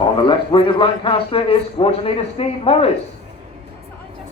On the left wing of Lancaster is Squadron Leader Steve Morris.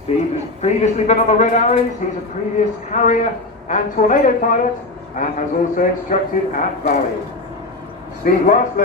Steve has previously been on the Red Arrows, he's a previous Harrier and Tornado pilot, and has also instructed at Valley. Steve last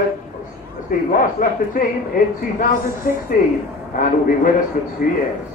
left the team in 2016 and will be with us for 2 years.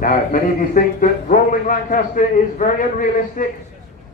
Now, if many of you think that rolling Lancaster is very unrealistic,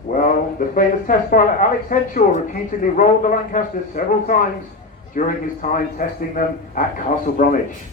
well, the famous test pilot Alex Henshaw repeatedly rolled the Lancaster several times during his time testing them at Castle Bromwich.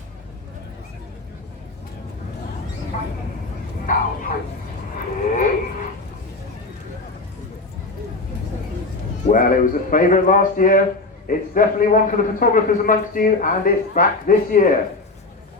Well, it was a favourite last year, it's definitely one for the photographers amongst you, and it's back this year,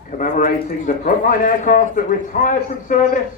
commemorating the frontline aircraft that retired from service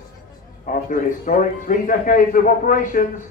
after a historic 3 decades of operations.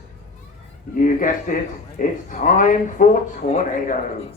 You guessed it, it's time for Tornado.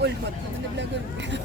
Old mod, nag-vlog